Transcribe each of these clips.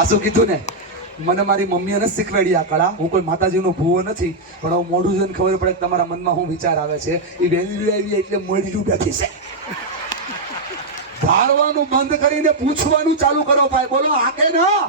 આ શું કીધું ને, મને મારી મમ્મીએ નથી શીખવાડી આ કળા. હું કોઈ માતાજીનો ભૂવો નથી, પણ હું મોઢું જોઈને ખબર પડે કે તમારા મનમાં શું વિચાર આવે છે. એ વેલ્યુ આવી એટલે મોઢું બેઠી છે. ધારવાનું બંધ કરીને પૂછવાનું ચાલુ કરો ભાઈ. બોલો આકે ના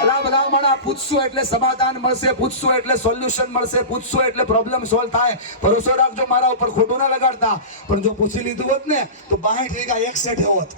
ભલામણા. પૂછશું એટલે સમાધાન મળશે, પૂછશું એટલે સોલ્યુશન મળશે, પૂછશું એટલે પ્રોબ્લેમ સોલ્વ થાય. ભરોસો રાખજો મારા ઉપર, ખોટું ના લગાડતા. પણ જો પૂછી લીધું હોત ને તો 62 વીઘા એક સેટ હોત.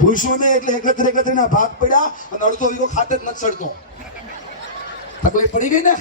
પૂછ્યું ને એટલે 31 ના ભાગ પડ્યા અને અડધો વીઘો ખાતે જ નથી ચડતો. તકલીફ પડી ગઈ ને.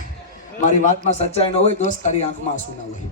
મારી વાતમાં સચ્ચાઈ ન હોય દોસ્ત, તારી આંખમાં આંસુ ના હોય.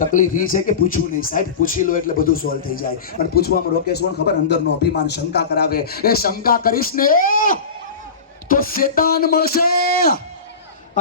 તકલીફ એ છે કે પૂછવું નહીં સાહેબ. પૂછી લો એટલે બધું સોલ્વ થઈ જાય. પણ પૂછવામાં રોકે શું ખબર? અંદરનો અભિમાન શંકા કરાવે. એ શંકા કરીશ ને તો શેતાન મળશે,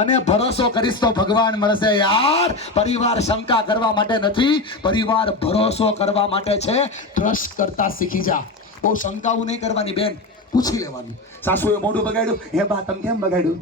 અને ભરોસો કરીશ તો ભગવાન મળશે. યાર, પરિવાર શંકા કરવા માટે નથી, પરિવાર ભરોસો કરવા માટે છે. ટ્રસ્ટ કરતા શીખી જા. બહુ શંકાઓ નહીં કરવાની બેન, પૂછી લેવાનું. સાસુએ મોઢું બગાડ્યું, હે બા તમે કેમ બગાડ્યું?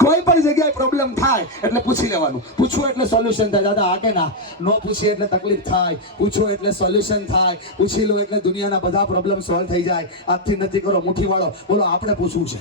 કોઈ પણ જગ્યાએ પ્રોબ્લેમ થાય એટલે પૂછી લેવાનું. પૂછવું એટલે સોલ્યુશન થાય. દાદા આ કે ના, નો પૂછીએ એટલે તકલીફ થાય, પૂછો એટલે સોલ્યુશન થાય, પૂછી લો એટલે દુનિયાના બધા પ્રોબ્લેમ સોલ્વ થઈ જાય. આજથી નથી કરો મુઠ્ઠી વાળો. બોલો આપણે પૂછવું છે.